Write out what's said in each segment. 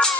Saturday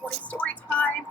morning story time.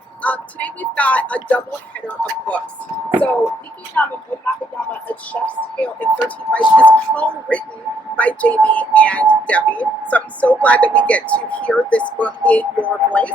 Today we've got a double header of books. So Niki Nakayama, A Chef's Tale in 13 Bites is co-written by Jamie and Debbi. So I'm so glad that we get to hear this book in your voice.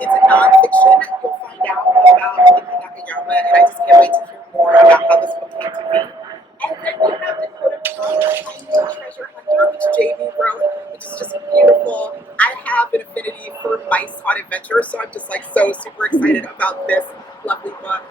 It's a nonfiction. You'll find out about Niki Nakayama, and I just can't wait to hear more about how this book came to be. And then we have Dakota Crumb, Treasure Hunter, which Jamie wrote, which is just beautiful. I have an affinity for mice on adventure, so I'm just like so super excited about this lovely book.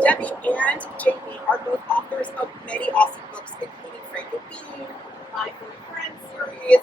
Debbi and Jamie are both authors of many awesome books, including Frank and Bean, My Friends series.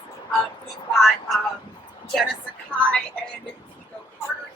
We've got Jenna Sakai and Michiko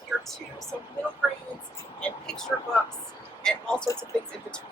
here too, so middle grades and picture books and all sorts of things in between.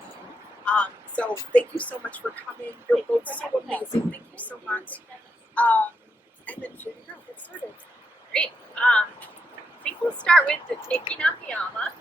So thank you so much for coming. You're both so amazing. Thank you so much. And then here you go. Get started. Great. I think we'll start with the Niki Nakayama.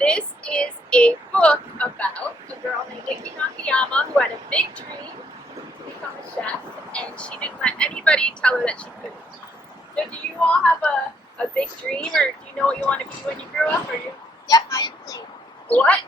This is a book about a girl named Niki Nakayama who had a big dream to become a chef, and she didn't let anybody tell her that she couldn't. So do you all have a big dream, or do you know what you want to be when you grow up? Or you? Yep, I am playing. What?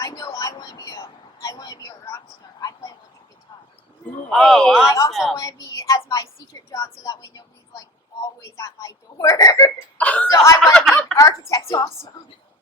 I know I want to be a rock star. I play electric guitar. Oh, I awesome. also want to be as my secret job, so that way nobody's like always at my door. So I want to be an architect also.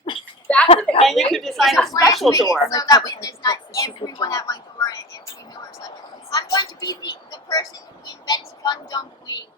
That's amazing. And you could design a special door. So that way there's not everyone at my door and 3 Millers like. I'm going to be the person who invents Gundam Wing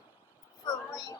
for real.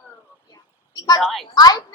Yeah. Because Nice. I've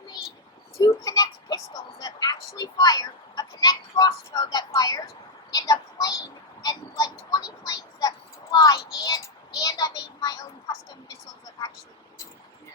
made 2 Connect pistols that actually fire, a Connect crossbow that fires, and a plane, and like 20 planes that fly, and I made my own custom missiles that actually do. You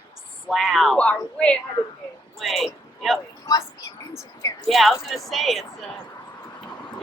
Wow. are way ahead of me. Wait. Yep. He wants to be an engineer. Yeah, I was gonna say it's an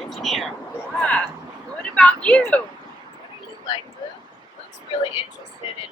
engineer. Yeah. What about you? What are you like, Lou? Lou's really interested in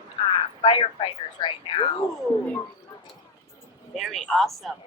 firefighters right now. Ooh. Very awesome.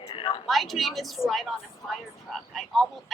My dream is to ride on a fire truck. I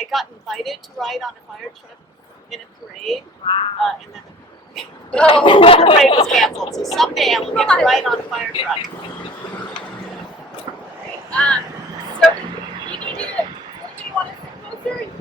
got invited to ride on a fire truck in a parade, Wow. and then the parade was canceled. So someday I will get to ride on a fire truck. So you need to. Do you want to sit closer? You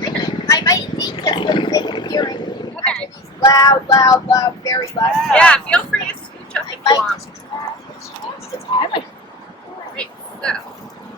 good? I might need just for the sake of hearing. Okay. These loud, very loud. Yeah. Feel free to scooch up I if you might want. just try this. Right. So. Yeah,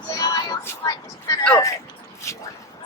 I also might just kind of. Oh.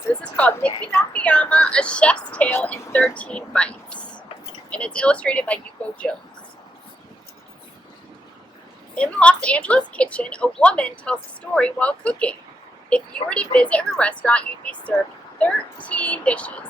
So this is called Niki Nakayama, A Chef's Tale in 13 Bites. And it's illustrated by Yuko Jones. In Los Angeles kitchen, a woman tells a story while cooking. If you were to visit her restaurant, you'd be served 13 dishes.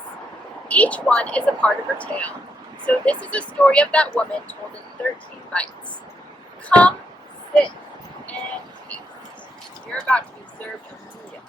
Each one is a part of her tale. So this is a story of that woman told in 13 bites. Come, sit, and eat. You're about to be served a meal.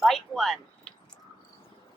Bite 1.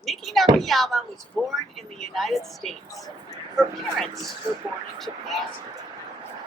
Niki Nakayama was born in the United States. Her parents were born in Japan.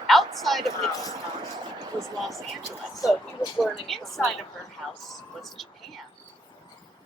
Outside of Niki's house was Los Angeles. So he was learning. Inside of her house was Japan.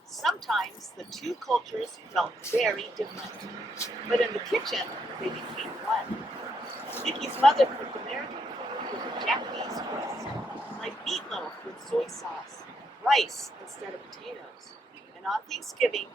Sometimes the two cultures felt very different, but in the kitchen they became one. Niki's mother cooked American food with a Japanese twist, like meatloaf with soy sauce, rice instead of potatoes, and on Thanksgiving,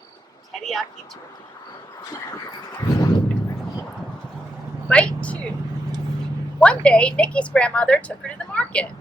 teriyaki turkey. Bite 2. One day, Niki's grandmother took her to the market.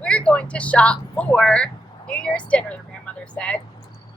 We're going to shop for New Year's dinner, the grandmother said.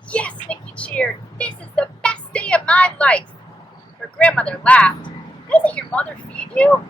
Yes, Niki cheered. This is the best day of my life. Her grandmother laughed. Doesn't your mother feed you?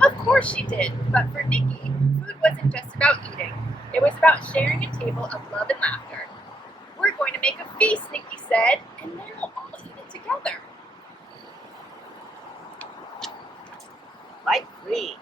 Of course she did, but for Niki, food wasn't just about eating. It was about sharing a table of love and laughter. We're going to make a feast, Niki said, and then we'll all eat it together. Bite 3.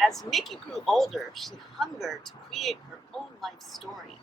As Niki grew older, she hungered to create her own life story.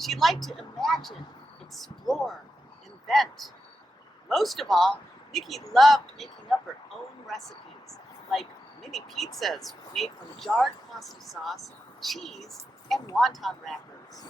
She liked to imagine, explore, invent. Most of all, Niki loved making up her own recipes, like mini pizzas made from jarred pasta sauce, cheese, and wonton wrappers.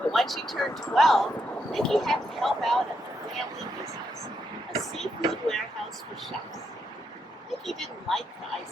But when she turned 12, Niki had to help out at the family business, a seafood warehouse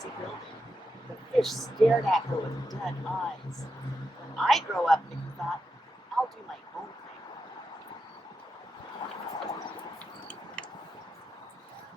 fancy building. The fish stared at her with dead eyes. When I grow up, Niki thought, I'll do my own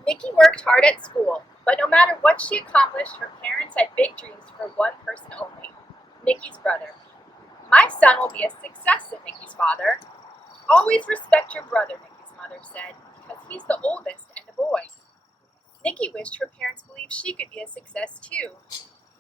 thing. Niki worked hard at school, but no matter what she accomplished, her parents had big dreams for one person only, Niki's brother. My son will be a success, said Niki's father. Always respect your brother, Niki's mother said, because he's the oldest and a boy. Niki wished her parents believed she could be a success too.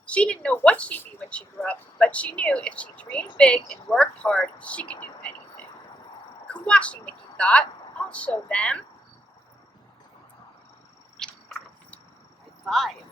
She didn't know what she'd be when she grew up, but she knew if she dreamed big and worked hard, she could do anything. Kawashi, Niki thought. I'll show them. High 5.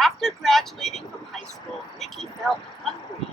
After graduating from high school, Niki felt hungry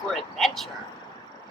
for adventure.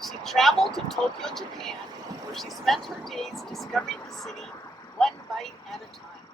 She traveled to Tokyo, Japan, where she spent her days discovering the city one bite at a time.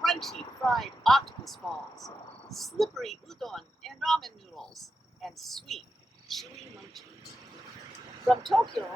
Crunchy fried octopus balls, slippery udon and ramen noodles, and sweet, chewy mochi. From Tokyo,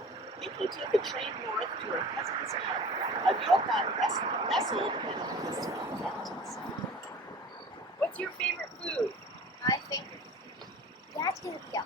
Niki took a train north to her cousin's home, a ryokan nestled in a blissful mountains. What's your favorite food? I think that's gonna be a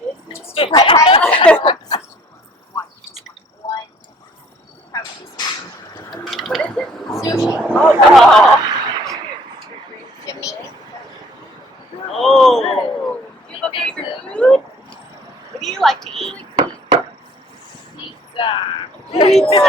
Business. One. one. Probably sushi. What is it? Sushi. Oh. Jimmy. Oh. Do you have a favorite food? What do you like to eat? Pizza. Pizza.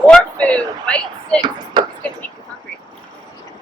More food. Bite 6. This food is going to make you hungry.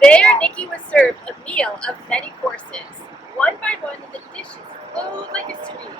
There, Niki was served a meal of many courses. One by one, the dishes flowed like a stream.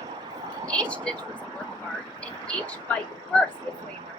Each dish was a work of art, and each bite burst with flavor.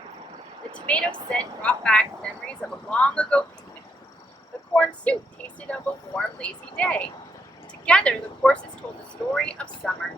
The tomato scent brought back memories of a long ago picnic. The corn soup tasted of a warm, lazy day. Together, the courses told the story of summer.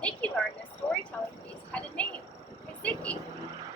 Niki learned that storytelling piece had a name, Kaziki.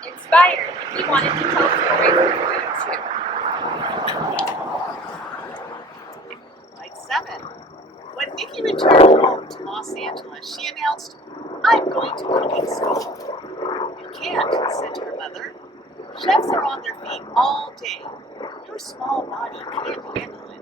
Inspired, Niki wanted to tell stories with food too. Like 7. When Niki returned home to Los Angeles, she announced, I'm going to cooking school. You can't, said her mother. Chefs are on their feet all day. Your small body can't handle it.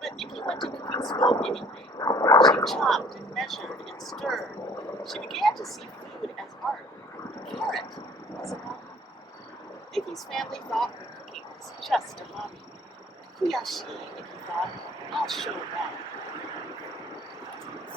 But Niki went to cooking school anyway. She chopped and measured and stirred. She began to see food as art. A carrot as a hobby. Niki's family thought her cooking was just a hobby. Kuyashi, Niki thought, I'll show them.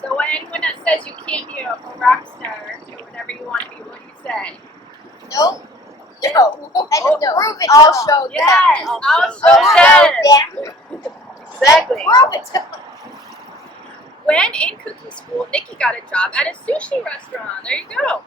So when anyone that says you can't be a rock star or whatever you want to be, what do you say? Nope. No. And to prove it, I'll show Yes, them. I'll show show them. them. Exactly. Prove it to them. When in cooking school, Niki got a job at a sushi restaurant. There you go.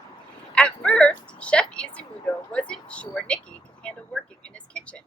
At first, Chef Izumoto wasn't sure Niki could handle working in his kitchen.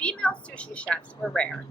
Female sushi chefs were rare.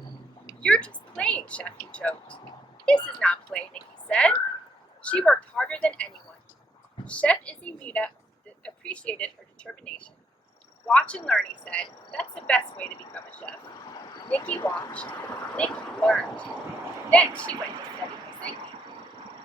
You're just playing, Chef, he joked. This is not play, Niki said. She worked harder than anyone. Chef Izumoto appreciated her determination. Watch and learn, he said. That's the best way to become a chef. Niki watched. Niki learned. Then she went to study Michiko.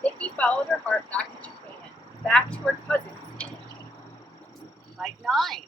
Niki followed her heart back to Japan, back to her cousins in Italy. Like 9.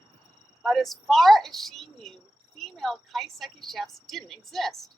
But as far as she knew, female kaiseki chefs didn't exist.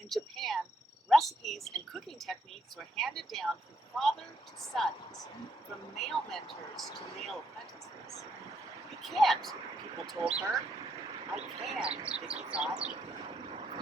In Japan, recipes and cooking techniques were handed down from father to sons, from male mentors to male apprentices. You can't, people told her. I can, Niki thought.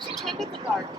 She tended the garden.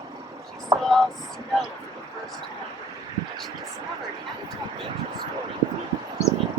She saw snow for the first time, and she discovered how to tell nature's story through cooking.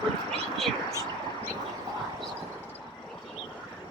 For 3 years, Niki watched. Niki learned.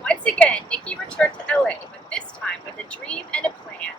Once again, Niki returned to LA, but this time with a dream and a plan.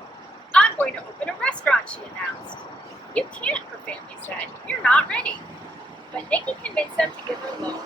I'm going to open a restaurant, she announced. You can't, her family said. You're not ready. But Niki convinced them to give her a loan.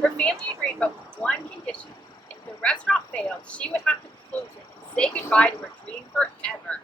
Her family agreed, but with one condition. If the restaurant failed, she would have to close it and say goodbye to her dream forever.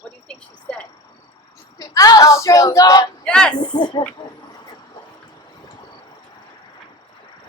What do you think she said? I'll show them. Yes!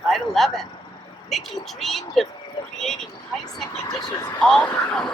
At 11, Niki dreamed of creating kaiseki dishes all her own.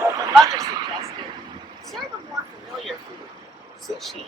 But her mother suggested, serve a more familiar food, sushi.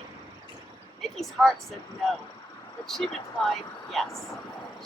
Niki's heart said no, but But she replied yes.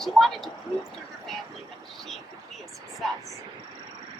She wanted to prove to her family that she could be a success.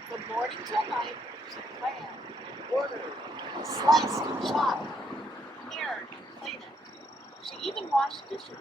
From morning till night, she planned and ordered, sliced and chopped, pared and plated. She even washed dishes.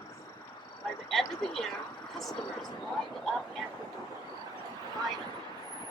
By the end of the year, customers lined up at the door. Finally,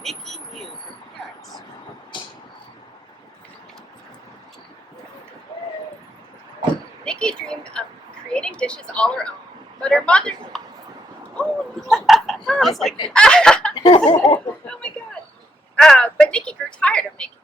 Niki knew her parents. Niki dreamed of creating dishes all her own, but her mother. Oh no! I was like, Oh my god! But Niki grew tired of making.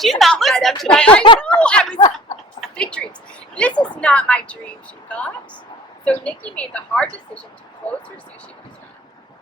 she's not listening to me. I know. I was big dreams. This is not my dream, she thought. So Niki made the hard decision to close her sushi restaurant.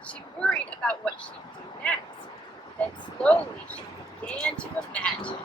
She worried about what she'd do next. Then slowly she began to imagine.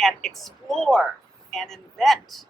And explore and invent.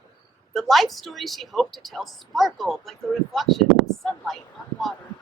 The life story she hoped to tell sparkled like the reflection of sunlight on water.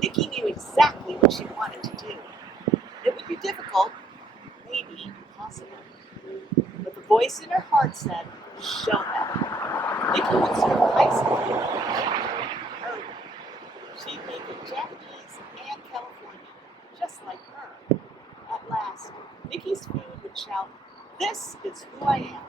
Niki knew exactly what she wanted to do. It would be difficult, maybe impossible. But the voice in her heart said, show them. Niki would serve ice cream her way. She'd make it Japanese and Californian, just like her. At last, Niki's food would shout, this is who I am.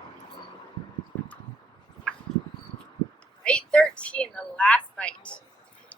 Bite 13, the last bite.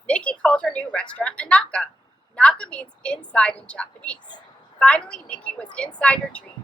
Niki called her new restaurant a Naka. Naka means inside in Japanese. Finally, Niki was inside her dream.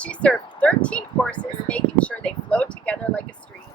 She served 13 courses, making sure they flowed together like a stream.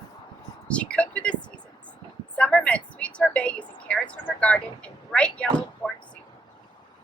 She cooked with the seasons. Summer meant sweet sorbet using carrots from her garden and bright yellow corn soup.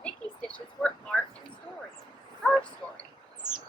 Niki's dishes were art and story. Her story.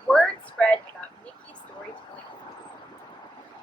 Word spread about Niki's storytelling.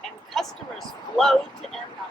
And customers flowed to Naka.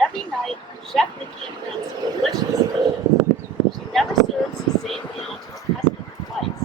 Every night, Chef Niki invents delicious dishes. She never serves the same meal to the customer twice.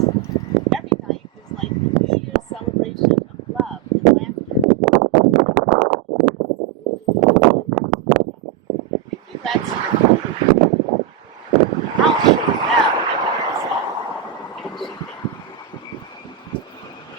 Every night is like a New Year's celebration of love and laughter. Niki lets her food. I'll show them, Niki said. And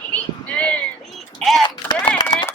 she did. The end. Then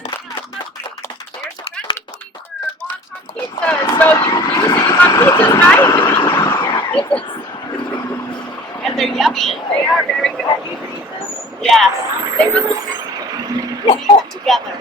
there's a recipe for wonton pizza. So you say you want pizzas, right? Pizzas. And they're yummy. They are very good. Yes. They really We eat them together.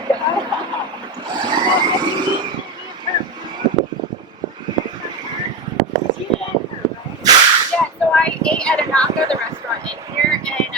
Yeah, so I ate at Anaka, the restaurant in here, and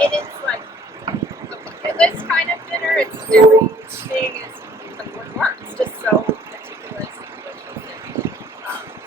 it is like a bucket list kind of dinner. It's everything is like one word. It's just so meticulous and delicious. And,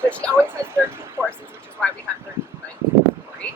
so she always has 13 courses, which is why we have 13 bites in the story.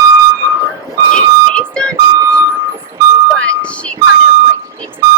It's based on traditional recipes, but she kind of like makes it up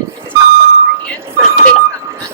and uses helpful ingredients. So it's based on that.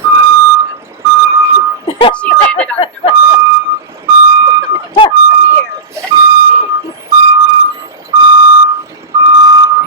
She landed on number 13.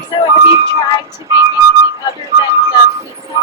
So have you tried to make anything other than the pizza?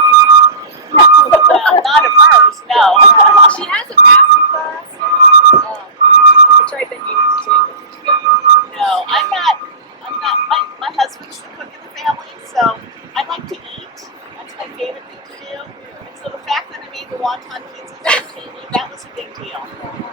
Well, not of hers, no. She has a master class, which I've been used to. No, I'm not, my husband's the cook in the family, so I like to eat. That's my favorite thing to do. And so the fact that I made the wonton pizzas with Jamie, that was a big deal.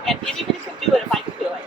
And anybody can do it if I can do it.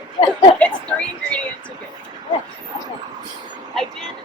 It's 3 ingredients of it. I did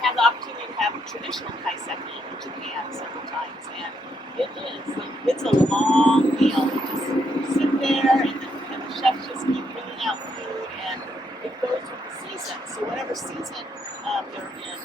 have the opportunity to have traditional kaiseki in Japan several times, and it is, like, it's a long meal. You just sit there, and the chefs just keep bringing out food, and it goes with the season. So whatever season they're in,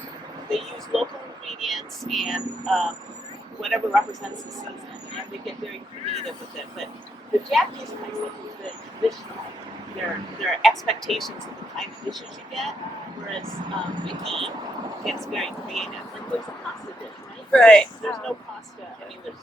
they use local ingredients and whatever represents the season, and they get very creative with it. But the Japanese kaiseki is very traditional. There are expectations of the kind of dishes you get, whereas Niki gets very creative. Like there's a pasta dish, right? Right. There's no pasta. I mean, there's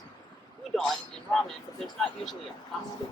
udon and ramen, but there's not usually a pasta dish.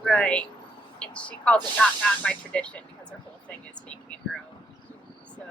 Right. And she calls it not by tradition because her whole thing is making it her own. So,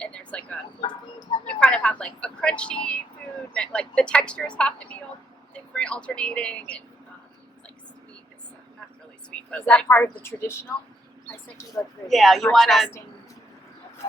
and there's like you kind of have like a crunchy food, that, like the textures have to be all different, alternating, and like sweet. It's not really sweet, but Is that like, part of the traditional kaiseki? Like the Yeah, you wanna- contrasting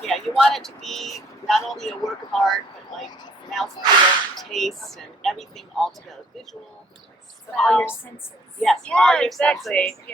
Yeah, you want it to be not only a work of art, but like mouthfeel, taste, and everything all together. Visual, So all your smell. senses. Yes, Yeah, all your exactly. senses.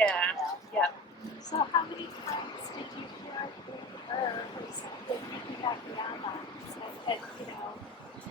Yeah. So how many times did you hear her with Niki Nakayama? And you know,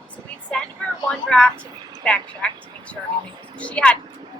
So we sent her one draft to backtrack to make sure everything was. She had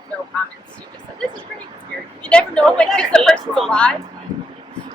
no comments. She just said, "This is pretty weird." You never know when because the person's alive.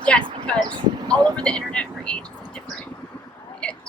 Yes, because all over the internet, her age is different.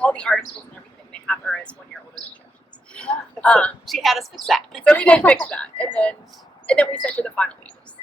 All the articles and everything, they have her as 1 year older than she actually is. So she had us fix that. So we did fix that, and then we sent her the final pages.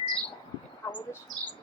How old is she?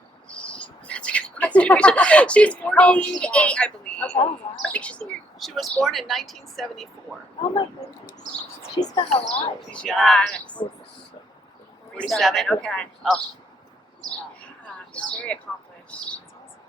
That's a good question. She's 48, I believe. oh wow. I think she's in your. She was born in 1974. Oh my goodness. She's done a lot. She's young. Yeah. 47. Okay. Oh, Yeah, she's very accomplished.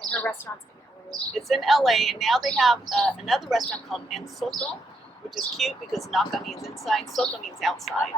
And her restaurant's in LA. it's in LA, and now they have another restaurant called En Soto, which is cute because Naka means inside, Soto means outside.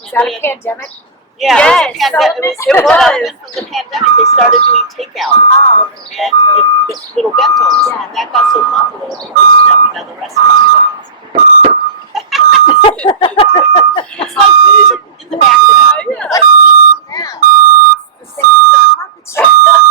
Was that a pandemic? Yeah, Yes, it was a pandemic. it was. Development from the pandemic. They started doing takeout Oh. and with little bentos, and that got so popular they opened up another restaurant. It's like music in the background. Yeah. What's eating now? The same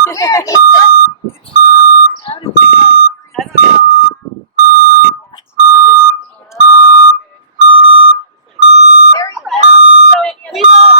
Where is it? I don't know. Very So loud. we will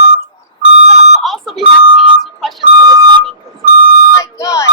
also be happy to answer questions when we're signing. Oh my god.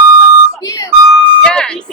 Huge. Yes.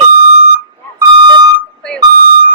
I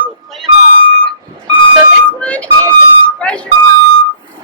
will play along. So this one is a treasure hunt.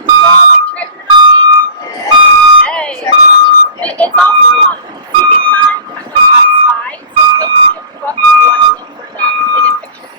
You all like treasure hunting? Hey. It's also a secret hunt, kind of like I Spy. So feel free to move up if you want to look for the hidden pictures.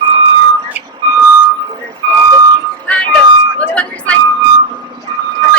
Where's all the these? Kind of. This one there's like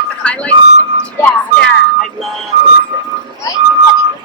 the highlights in the pictures. Yeah. I love it. Right?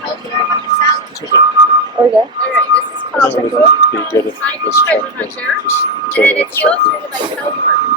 Tell me about the sound. Okay. Alright, this is called Doesn't Dakota be Crumb good if Tiny this Treasure truck Hunter. just And it's illustrated by Kelly Murphy.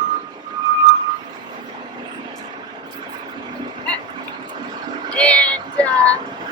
And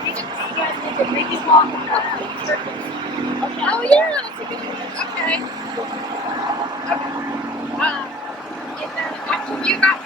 you guys need to make it walk around. Oh yeah, that's a good one. Okay. And then after you got to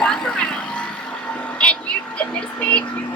walk around, and you in this page you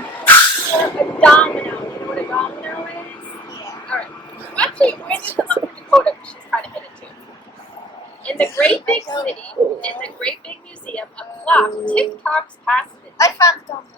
have a domino. You know what a domino is? Yeah. All right. Actually, we're going to come up for Dakota because she's kind of hidden too. In the great big city, in the great big museum, a clock tick-tocks past midnight. I found the domino.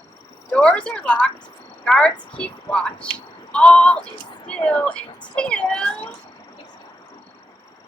Doors are locked, guards keep watch. All is still until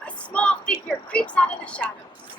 a small figure creeps out of the shadows.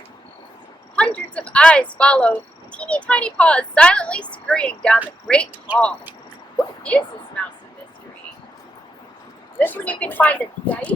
Hundreds of eyes follow, teeny tiny paws silently scurrying down the great hall. Who is this mouse of mystery? This one you can find a dice.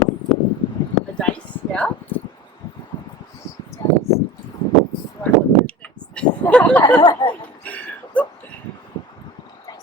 The dice. Yeah.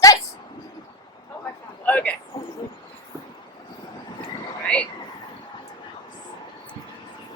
Nice. Okay. Alright.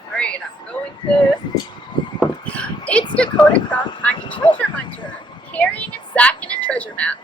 Alright, I'm going to. It's Dakota Crumb, Tiny Treasure Hunter, carrying a sack and a treasure map.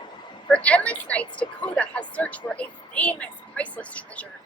For endless nights, Dakota has searched for a famous, priceless treasure.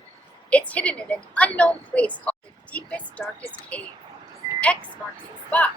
It's hidden in an unknown place called the deepest, darkest cave. X marks the spot.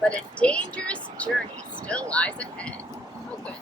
But a dangerous journey still lies ahead. Oh, good.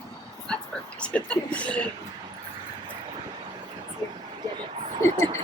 That's perfect.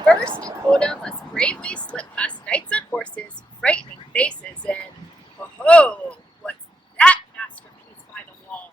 First, Dakota must bravely slip past knights on horses, frightening faces, and oh, what's that masterpiece by the wall?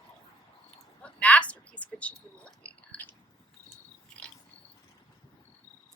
What masterpiece could she be looking at?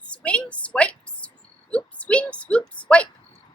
Swing, swipe, swoop, swing, swoop, swipe.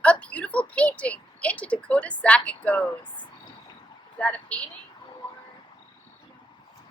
A beautiful painting. Into Dakota's sack it goes. Is that a painting or?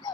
No,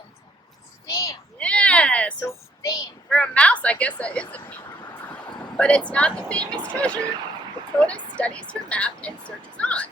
it's a stamp. Yeah, so Stamp. for a mouse, I guess that is a painting. But it's not the famous treasure. Dakota studies her map and searches on.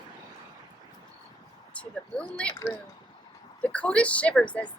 To the moonlit room. Dakota shivers as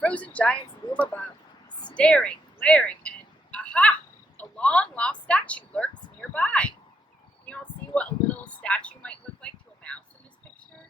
frozen giants loom above, staring, glaring, and aha! A long lost statue lurks nearby. Can you all see what a little statue might look like to a mouse in this picture?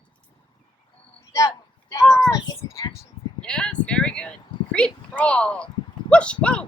That looks like it's an action figure. Yes, very good. Creep crawl. Whoosh, whoa.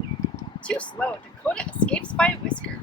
Too slow, Dakota escapes by a whisker.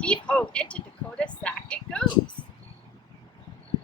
Heave-ho, into Dakota's sack it goes.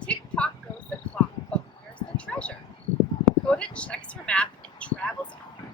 Tick-tock goes the clock, but where's the treasure? Dakota checks her map and travels on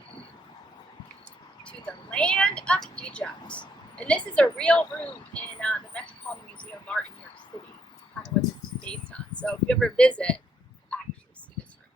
to the land of Egypt. And this is a real room in the Metropolitan Museum of Art in New York City, kind of what this is based on. So if you ever visit, you'll actually see this room.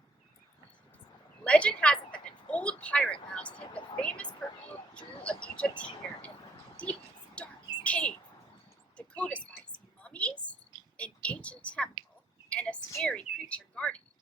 Legend has it that an old pirate mouse hid the famous purple jewel of Egypt here in the deepest, darkest cave. Dakota spies mummies, an ancient temple, and a scary creature guarding it.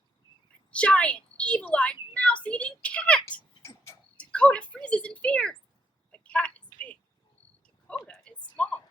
A giant, evil-eyed, mouse-eating cat! Dakota freezes in fear. The cat is big. Dakota is small,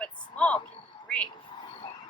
but small can be brave.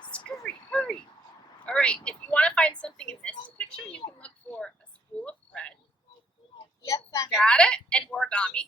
Scurry, hurry! All right, if you want to find something in this picture, you can look for a spool of thread. Yep, found it. Got it? And origami.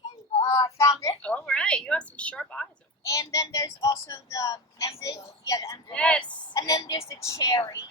Found it. All right, you have some sharp eyes. And then there's also the message. Yeah, the envelope. Yes. And then there's the cherry.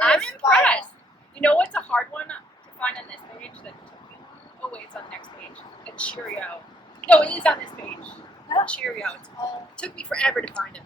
I'm impressed. You know what's a hard one to find on this page that took me? Oh wait, it's on the next page. A Cheerio. No, it is on this page. A Cheerio. It took me forever to find it.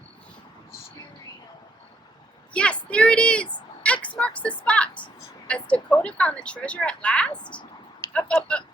Cheerio. Yes, there it is. X marks the spot. As Dakota found the treasure at last. Up, up, up.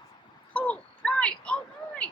Oh, right. Oh my.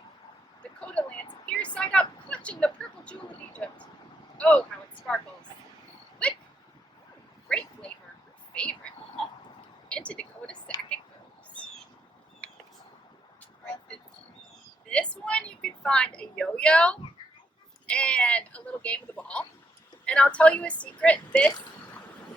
Dakota lands ear side up, clutching the purple jewel of Egypt. Oh, how it sparkles. Lick. Great flavor. Her favorite. Into Dakota's sack it goes. This one you can find a yo-yo and a little game with a ball. And I'll tell you a secret. This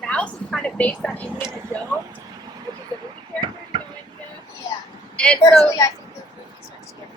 mouse is kind of based on Indiana Jones, which is a movie character. Do you know Indiana? Yeah. And Personally, so I think those movies are scary.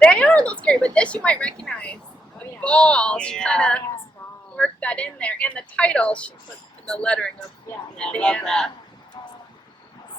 they are a little scary, but this you might recognize. Oh, yeah. Balls. She Yeah. kind of worked that in there. And the title, she put in the lettering of Yeah. Yeah, I love Indiana.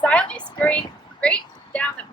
Silently scurrying down the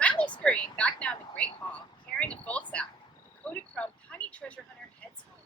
silently scurrying back down the Great Hall, carrying a full sack. Dakota Crumb, tiny treasure hunter, heads home.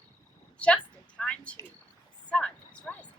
Just in time too. The sun is rising.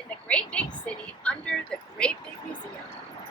In the great big city, under the great big museum,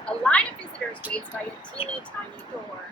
a line of visitors waits by a teeny tiny door.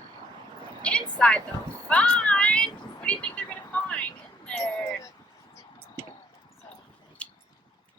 Inside they'll find. What do you think they're gonna find in there?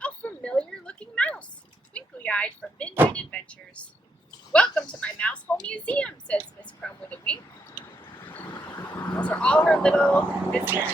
A familiar looking mouse, twinkly-eyed for midnight adventures. Welcome to my mouse hole museum, says Miss Crumb with a wink. Those are all her little visitors.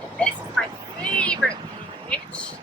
And this is my favorite page.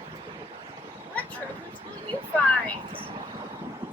What treasures will you find?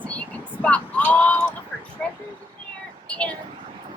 So you can spot all of her treasures in there and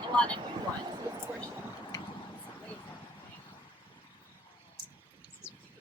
a lot of new ones. Of course, you can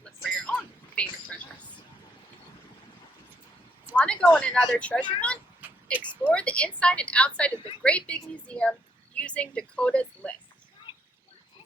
look for your own favorite treasures. Want to go on another treasure hunt? Explore the inside and outside of the great big museum using Dakota's list.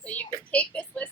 So you can take this list